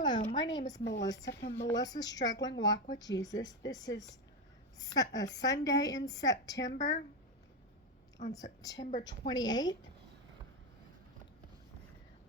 Hello, my name is Melissa from Melissa's Struggling Walk with Jesus. This is a Sunday in September, on September 28th.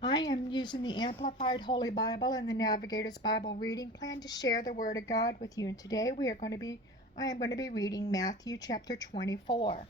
I am using the Amplified Holy Bible and the Navigator's Bible reading plan to share the Word of God with you. And today I am going to be reading Matthew chapter 24.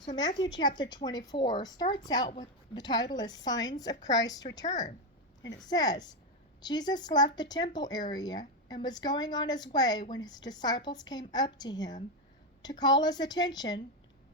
So Matthew chapter 24 starts out with the title is Signs of Christ's Return. And it says, Jesus left the temple area and was going on his way when his disciples came up to him to call his attention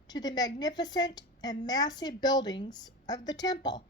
to the magnificent and massive buildings of the temple.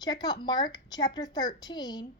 Check out Mark chapter 13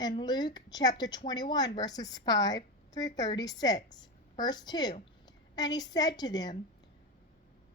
and Luke chapter 21 verses 5 through 36. Verse 2, and he said to them,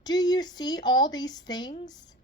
"Do you see all these things?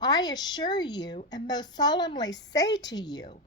I assure you and most solemnly say to you,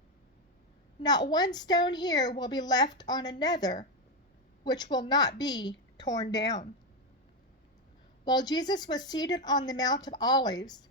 not one stone here will be left on another, which will not be torn down." While Jesus was seated on the Mount of Olives,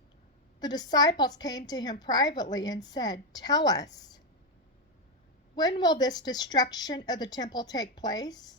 the disciples came to him privately and said, "Tell us, when will this destruction of the temple take place?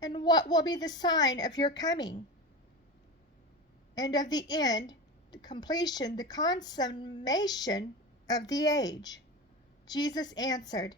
And what will be the sign of your coming? And of the end, the completion, the consummation of the age?" Jesus answered,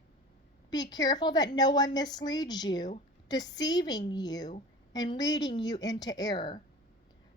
"Be careful that no one misleads you, deceiving you and leading you into error.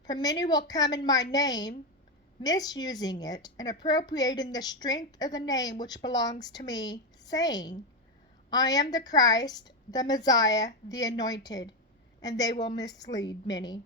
For many will come in my name, misusing it and appropriating the strength of the name which belongs to me, saying, 'I am the Christ, the Messiah, the Anointed,' and they will mislead many.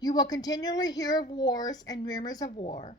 You will continually hear of wars and rumors of war.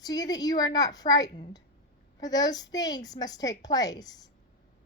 See that you are not frightened, for those things must take place,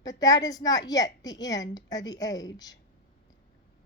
but that is not yet the end of the age.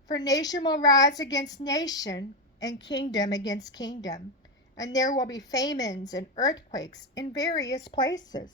For nation will rise against nation, and kingdom against kingdom, and there will be famines and earthquakes in various places.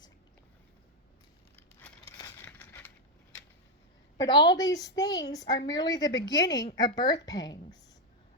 But all these things are merely the beginning of birth pangs,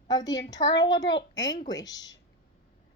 of the intolerable anguish,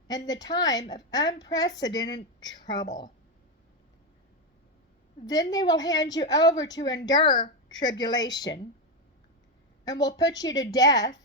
and the time of unprecedented trouble. Then they will hand you over to endure tribulation, and will put you to death,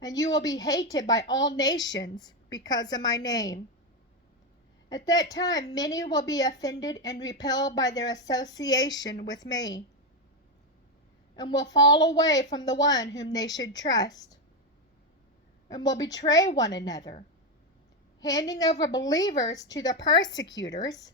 and you will be hated by all nations because of my name. At that time many will be offended and repelled by their association with me, and will fall away from the one whom they should trust, and will betray one another, handing over believers to the persecutors,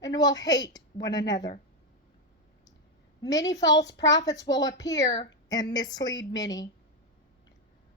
and will hate one another. Many false prophets will appear and mislead many.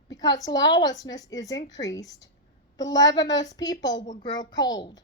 Because lawlessness is increased, the love of most people will grow cold.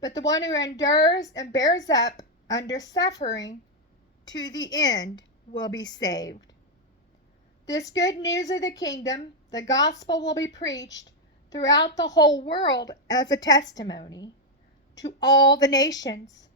But the one who endures and bears up under suffering to the end will be saved. This good news of the kingdom, the gospel, will be preached throughout the whole world as a testimony to all the nations,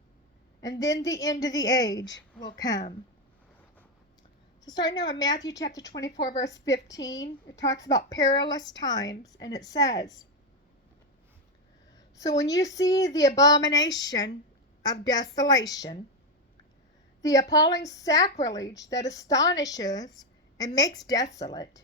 and then the end of the age will come. So starting now in Matthew chapter 24 verse 15, it talks about perilous times, and it says, "So when you see the abomination of desolation, the appalling sacrilege that astonishes and makes desolate,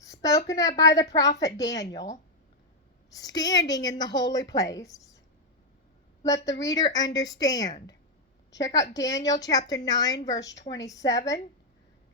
spoken of by the prophet Daniel, standing in the holy place, let the reader understand." Check out Daniel chapter 9 verse 27,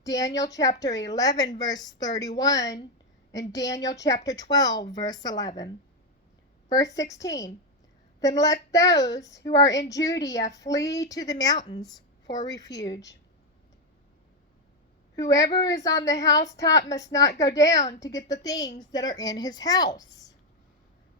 Daniel chapter 11 verse 31, and Daniel chapter 12 verse 11. Verse 16, "Then let those who are in Judea flee to the mountains for refuge. Whoever is on the housetop must not go down to get the things that are in his house,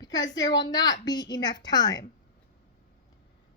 because there will not be enough time.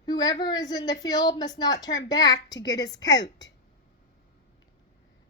Whoever is in the field must not turn back to get his coat.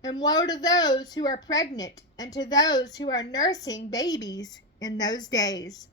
And woe to those who are pregnant and to those who are nursing babies in those days.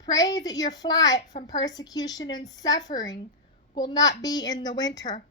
Pray that your flight from persecution and suffering will not be in the winter,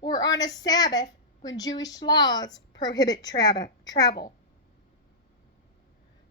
or on a Sabbath when Jewish laws prohibit travel.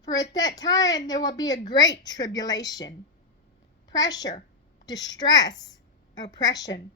For at that time there will be a great tribulation, pressure, distress, oppression,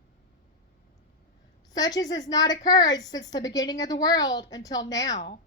such as has not occurred since the beginning of the world until now,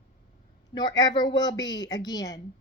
nor ever will be again.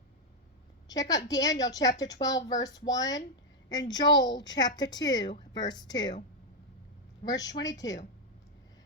Check out Daniel chapter 12, verse 1, and Joel chapter 2, verse 2. Verse 22.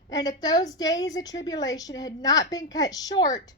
And if those days of tribulation had not been cut short,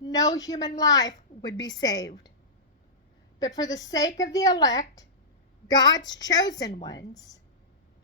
no human life would be saved. But for the sake of the elect, God's chosen ones,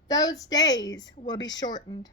those days will be shortened.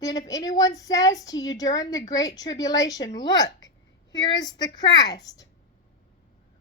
Then if anyone says to you during the great tribulation, look, here is the Christ,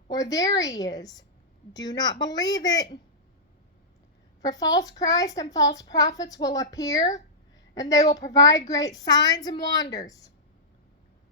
or there he is, do not believe it. For false Christ and false prophets will appear, and they will provide great signs and wonders,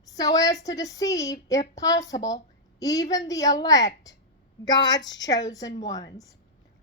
so as to deceive, if possible, even the elect, God's chosen ones.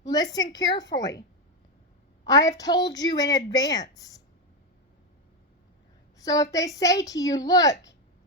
Listen carefully. I have told you in advance. So if they say to you, look,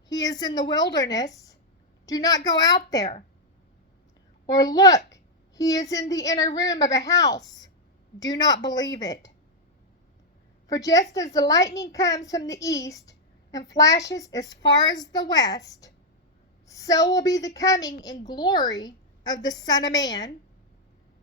he is in the wilderness, do not go out there. Or look, he is in the inner room of a house, do not believe it. For just as the lightning comes from the east and flashes as far as the west, so will be the coming in glory of the Son of Man.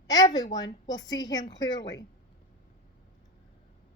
Everyone will see him clearly.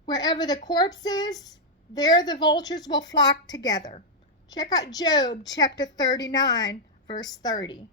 Wherever the corpse is, there the vultures will flock together. Check out Job chapter 39, verse 30.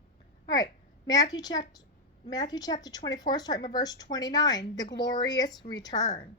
All right, Matthew chapter 24, starting with verse 29, the glorious return.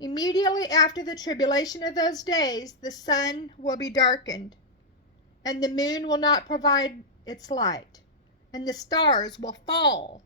Immediately after the tribulation of those days, the sun will be darkened, and the moon will not provide its light, and the stars will fall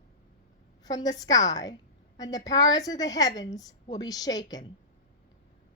from the sky, and the powers of the heavens will be shaken.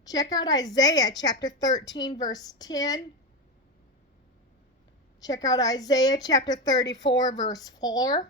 Check out Isaiah chapter 13, verse 10. Check out Isaiah chapter 34, verse 4.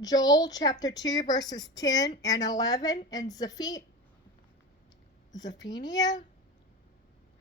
Joel chapter 2, verses 10 and 11. And Zephaniah,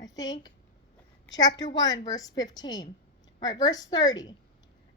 I think, chapter 1, verse 15. All right, verse 30.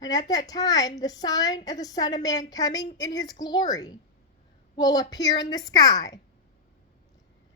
And at that time, the sign of the Son of Man coming in his glory will appear in the sky.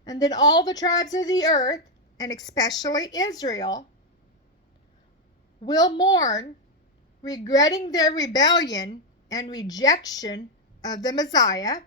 And then all the tribes of the earth, and especially Israel, will mourn, regretting their rebellion and rejection of the Messiah.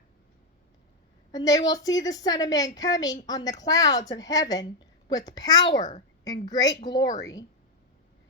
And they will see the Son of Man coming on the clouds of heaven with power and great glory,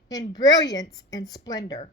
in brilliance and splendor.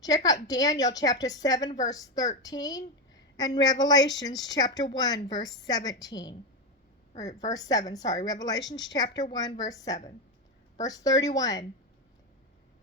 Check out Daniel chapter 7, verse 13, and Revelations chapter 1, verse 17. Or verse 7, sorry. Revelations chapter 1, verse 7. Verse 31.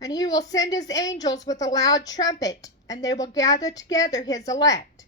And he will send his angels with a loud trumpet, and they will gather together his elect,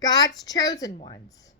God's chosen ones,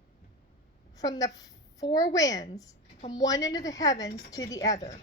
from the four winds, from one end of the heavens to the other.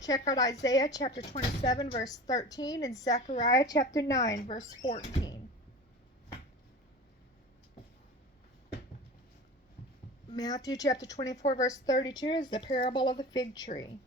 Check out Isaiah chapter 27, verse 13, and Zechariah chapter 9, verse 14. Matthew chapter 24, verse 32 is the parable of the fig tree.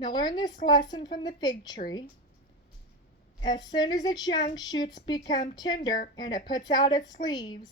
Now learn this lesson from the fig tree. As soon as its young shoots become tender and it puts out its leaves,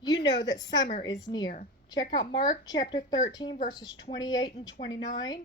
you know that summer is near. Check out Mark chapter 13, verses 28 and 29,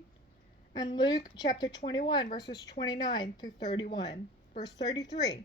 and Luke chapter 21, verses 29 through 31. Verse 33.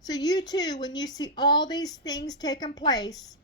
So you too, when you see all these things taking place,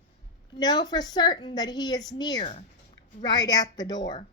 know for certain that he is near, right at the door.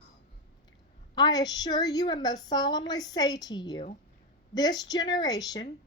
I assure you and most solemnly say to you, this generation,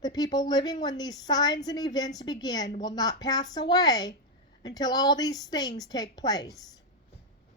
the people living when these signs and events begin, will not pass away until all these things take place.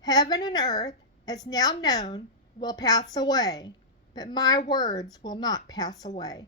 Heaven and earth, as now known, will pass away, but my words will not pass away.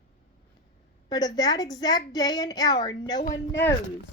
But of that exact day and hour no one knows,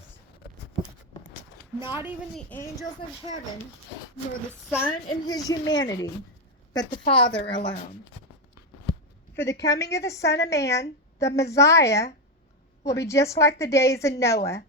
not even the angels of heaven, nor the Son in his humanity, but the Father alone. For the coming of the Son of Man, the Messiah, will be just like the days of Noah.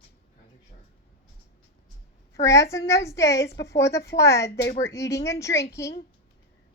For as in those days before the flood, they were eating and drinking,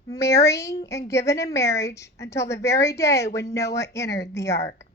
marrying and given in marriage, until the very day when Noah entered the ark.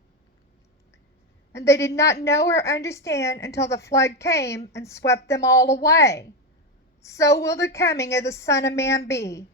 and they did not know or understand until the flood came and swept them all away. So will the coming of the Son of Man be.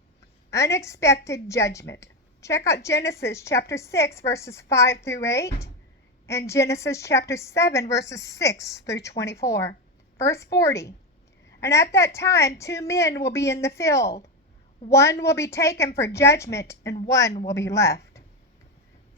Unexpected judgment. Check out Genesis chapter 6, verses 5 through 8, and Genesis chapter 7, verses 6 through 24. Verse 40. And at that time 2 men will be in the field. One will be taken for judgment, and one will be left.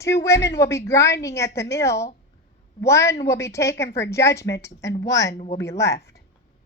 2 women will be grinding at the mill. One will be taken for judgment, and one will be left.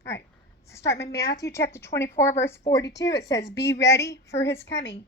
All right, so start with Matthew chapter 24, verse 42. It says, be ready for his coming.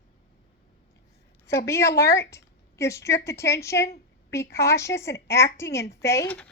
So be alert, give strict attention, be cautious and acting in faith.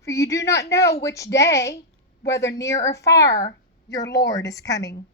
For you do not know which day, whether near or far, your Lord is coming.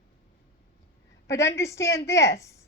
But understand this,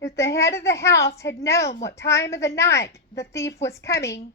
if the head of the house had known what time of the night the thief was coming,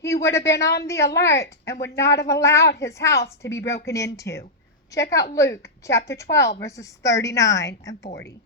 he would have been on the alert and would not have allowed his house to be broken into. Check out Luke chapter 12, verses 39 and 40.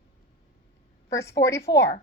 Verse 44.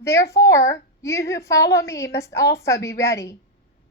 Therefore, you who follow me must also be ready,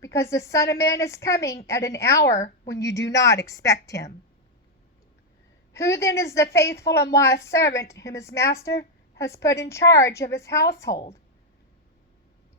because the Son of Man is coming at an hour when you do not expect him. Who then is the faithful and wise servant whom his master has put in charge of his household,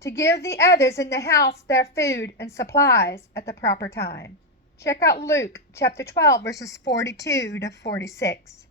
to give the others in the house their food and supplies at the proper time? Check out Luke chapter 12, verses 42 to 46.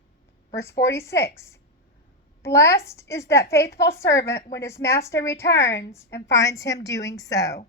Verse 46. Blessed is that faithful servant when his master returns and finds him doing so.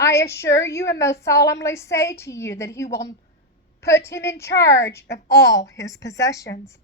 I assure you and most solemnly say to you that he will put him in charge of all his possessions.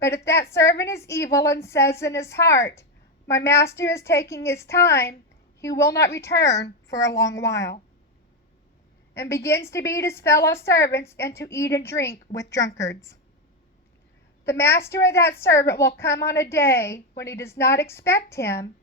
But if that servant is evil and says in his heart, my master is taking his time, he will not return for a long while, and begins to beat his fellow servants and to eat and drink with drunkards. The master of that servant will come on a day when he does not expect him,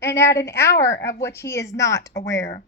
and at an hour of which he is not aware,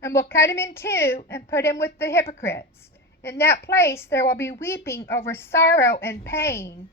and will cut him in two and put him with the hypocrites. In that place there will be weeping over sorrow and pain,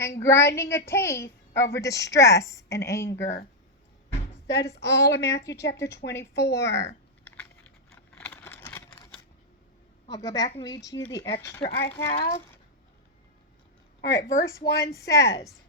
and grinding of teeth over distress and anger. That is all in Matthew chapter 24. I'll go back and read to you the extra I have. All right, verse 1 says,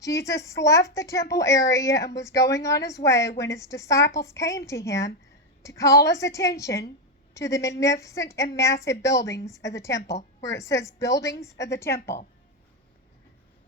Jesus left the temple area and was going on his way when his disciples came to him to call his attention to the magnificent and massive buildings of the temple, where it says buildings of the temple.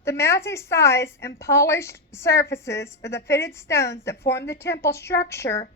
The massive size and polished surfaces of the fitted stones that formed the temple structure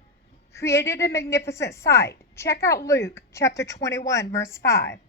created a magnificent sight. Check out Luke chapter 21, verse 5.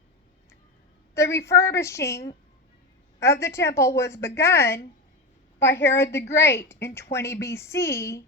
The refurbishing of the temple was begun by Herod the Great in 20 BC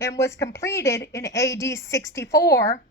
and was completed in AD 64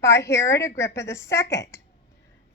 by Herod Agrippa II.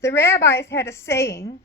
The rabbis had a saying,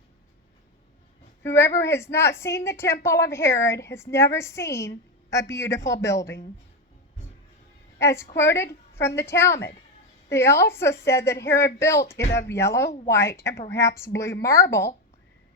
whoever has not seen the temple of Herod has never seen a beautiful building. As quoted from the Talmud, they also said that Herod built it of yellow, white, and perhaps blue marble,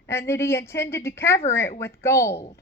and that he intended to cover it with gold.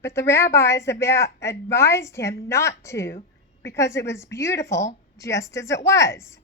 But the rabbis advised him not to, because it was beautiful just as it was,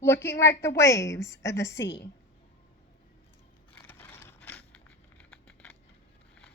looking like the waves of the sea.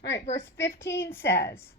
All right, verse 15 says,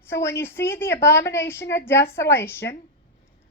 so when you see the abomination of desolation,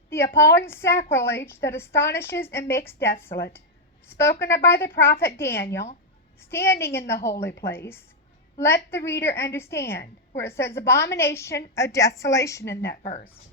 the appalling sacrilege that astonishes and makes desolate, spoken of by the prophet Daniel, standing in the holy place, let the reader understand, where it says abomination of desolation in that verse.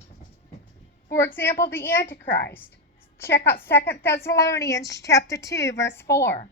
For example, the Antichrist. Check out 2 Thessalonians chapter 2, verse 4.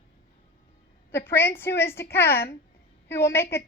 The prince who is to come, who will make a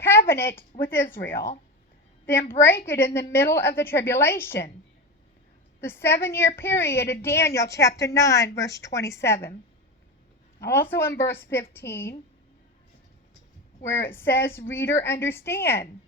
covenant with Israel, then break it in the middle of the tribulation. The 7-year period of Daniel chapter 9, verse 27. Also in verse 15, where it says, reader, understand.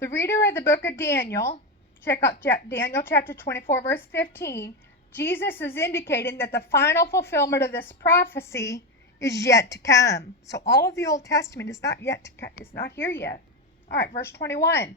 The reader of the book of Daniel, check out Daniel chapter 24, verse 15, Jesus is indicating that the final fulfillment of this prophecy is yet to come. So all of the Old Testament is not here yet. All right, verse 21.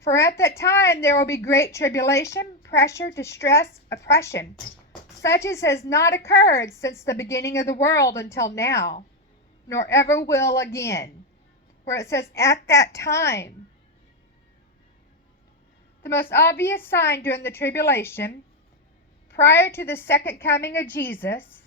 For at that time there will be great tribulation, pressure, distress, oppression, such as has not occurred since the beginning of the world until now, nor ever will again. Where it says, at that time. The most obvious sign during the tribulation, prior to the second coming of Jesus,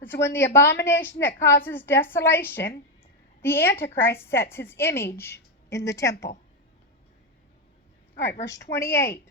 is when the abomination that causes desolation, the Antichrist, sets his image in the temple. All right, verse 28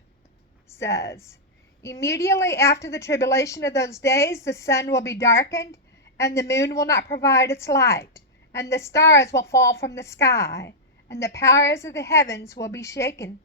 says, immediately after the tribulation of those days, the sun will be darkened, and the moon will not provide its light, and the stars will fall from the sky, and the powers of the heavens will be shaken.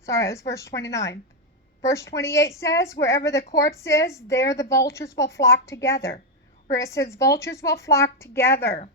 Sorry, it was verse 29. Verse 28 says, wherever the corpse is, there the vultures will flock together. Where it says vultures will flock together.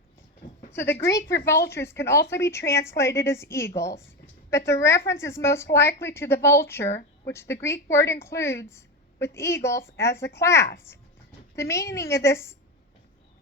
So the Greek for vultures can also be translated as eagles, but the reference is most likely to the vulture, which the Greek word includes with eagles as a class. The meaning of this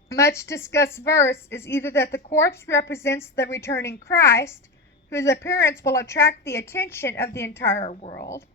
much discussed verse is either that the corpse represents the returning Christ, whose appearance will attract the attention of the entire world,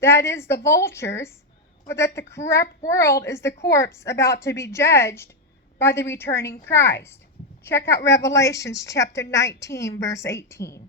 that is, the vultures, or that the corrupt world is the corpse about to be judged by the returning Christ. Check out Revelations chapter 19, verse 18.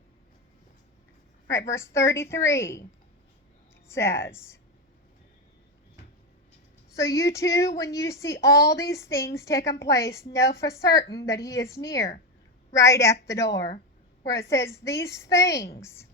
All right, verse 33 says, so you too, when you see all these things taking place, know for certain that he is near, right at the door. Where it says these things.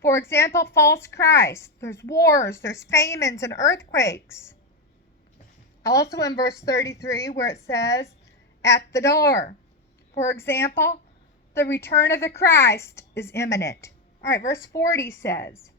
For example, false Christ. There's wars, there's famines and earthquakes. Also in verse 33 where it says, at the door. For example, the return of the Christ is imminent. All right, verse 40 says,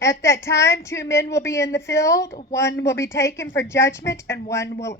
at that time 2 men will be in the field, one will be taken for judgment and one will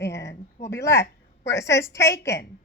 be left. Where it says taken.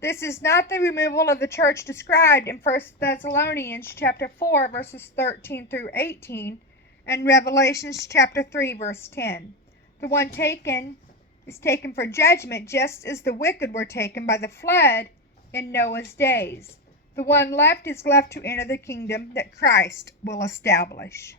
This is not the removal of the church described in 1 Thessalonians chapter 4 verses 13 through 18 and Revelations chapter 3 verse 10. The one taken is taken for judgment, just as the wicked were taken by the flood in Noah's days. The one left is left to enter the kingdom that Christ will establish.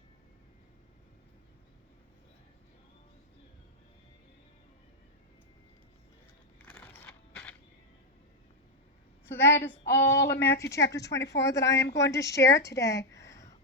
So that is all in Matthew chapter 24 that I am going to share today.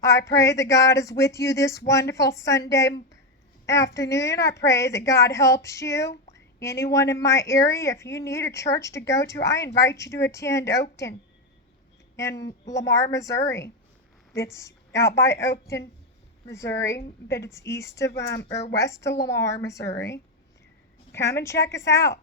I pray that God is with you this wonderful Sunday afternoon. I pray that God helps you. Anyone in my area, if you need a church to go to, I invite you to attend Oakton in Lamar, Missouri. It's out by Oakton, Missouri, but it's east of or west of Lamar, Missouri. Come and check us out.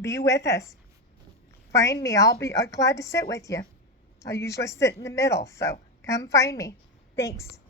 Be with us. Find me. I'll be glad to sit with you. I usually sit in the middle, so come find me. Thanks.